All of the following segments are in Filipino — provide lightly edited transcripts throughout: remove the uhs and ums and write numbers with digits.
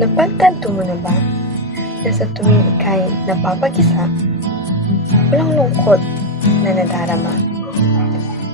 Napagtanto mo na ba na sa tuwing ika'y napapag-isa, walang lungkot na nadarama?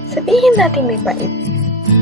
Sabihin natin may pait,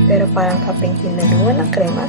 pero parang kapeng hinaluan ng krema,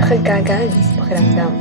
nakagagaan sa pakiramdam.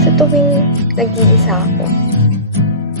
Sa tuwing nag-iisa ako,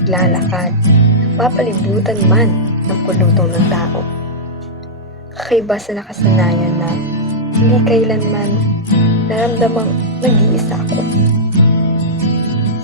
lalakad, papalibutan man ng pulutong ng tao. Kakaiba sa nakasanayan na hindi kailanman naramdamang nag-iisa ako.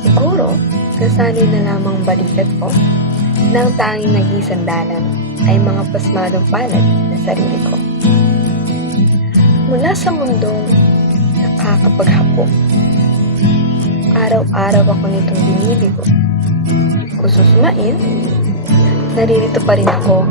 Siguro, nasanay na lamang balikat ko na ang tanging nag-iisandalan ay mga pasmadong palad ng sarili ko. Mula sa mundong nakakapaghapok, araw-araw ako nitong binibigo. Kung susumain, naririto pa rin ako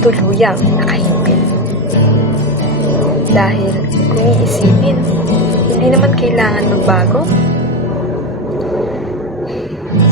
tuluyang nakahimpil. Dahil kung iisipin, hindi naman kailangan magbago.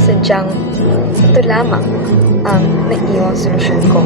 Sadyang ito lamang ang naiwang solusyon ko.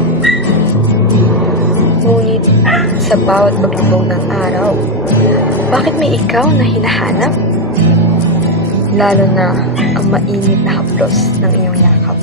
Ngunit sa bawat paglubog ng araw, bakit may ikaw na hinahanap? Lalo na ang mainit na haplos ng iyong yakap.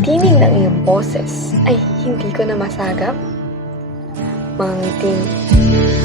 Tinig ng iyong boses ay hindi ko na masagap. Mga ngiting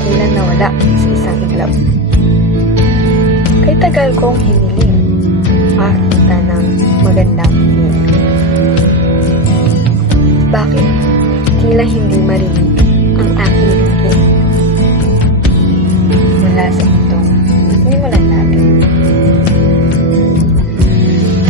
tila nawala sa isang iglap. Kay tagal kong hiniling makakita ng magandang feeling. Bakit tila hindi marinig ang aking lingking? Mula sa itong sinimulan natin.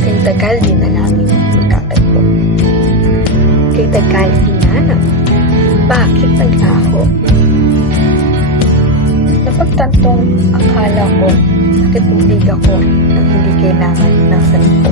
Kay tagal din na namin magkatagpo. Kay tagal hinanap. Bakit naglaho? Napagtantong akala ko nakititig ako ng hindi kailangan ng santo.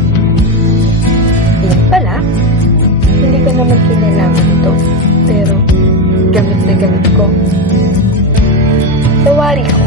Yan pala, hindi ko naman kailangan ito, pero gamit na gamit ko. Sa wari ko,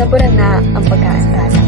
nabura na ang pag-aantala.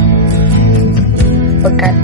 Pagkat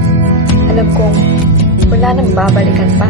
alam kong wala nang babalikan pa.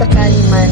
Sakali man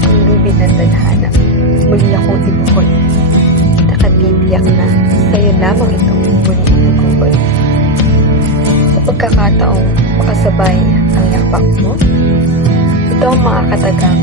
ang lubid ng tadhana, muli akong ibuhol. Nakatitiyak na sa'yo lamang itong muli inugugoy. Sa pagkakataong makasabay ang yakpak mo, ito ang makakatagang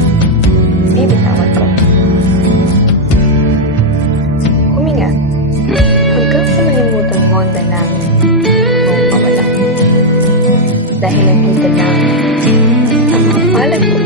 bibitawan ko. Huminga hanggang sa malimutan mo ang dalangin mong mawala. Dahil nandito lang ang mga palad ko,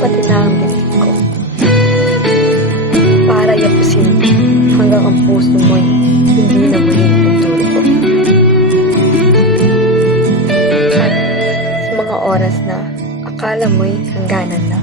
pati na ang bibig ko. Para yapusin hanggang ang puso mo'y hindi na muling tuturo. At sa mga oras na akala mo'y hangganan na,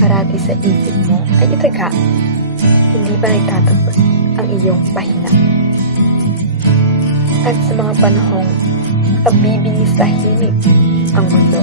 parati sa isip mo ay itaga, hindi pa nagtatapos ang iyong pahina. At sa mga panahong nakabibingis sa himig ang mundo,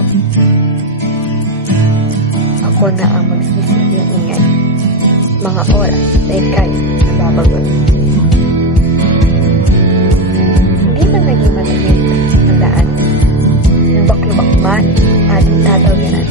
ako na ang magsisilbing ingay mga oras na ika'y nababagot. Hindi man naging matahid ang daan, lubak-lubak man ating tatawiran.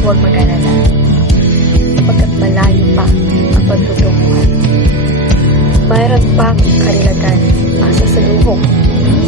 Huwag mag-alala, sapagkat malayo pa ang pagtutunguhan. Mayroon pang karilagan ang sasalubong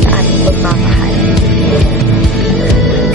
sa ating pagmamahal.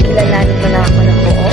Kilalanin mo na ako ng buo,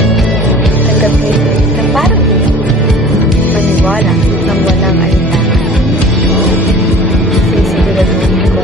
tanggapin na parang hindi, maniwala ng walang alinlangan. Sisiguraduhin ko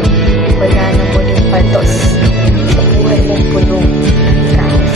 wala na muling paltos sa buhay mong punong ng kaos.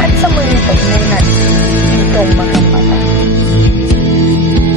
At sa muling pagmunat itong mga mata,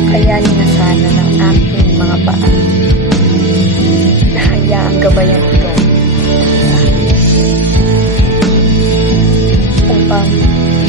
kayanin na sana ng aking mga paa na hayaang gabayan ito upang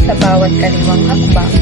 sa bawat kaliwang hakbang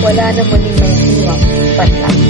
wala na muling may iwang patlang.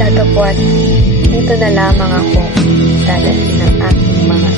Tatapos dito na lamang ako dadalhin ng aking mga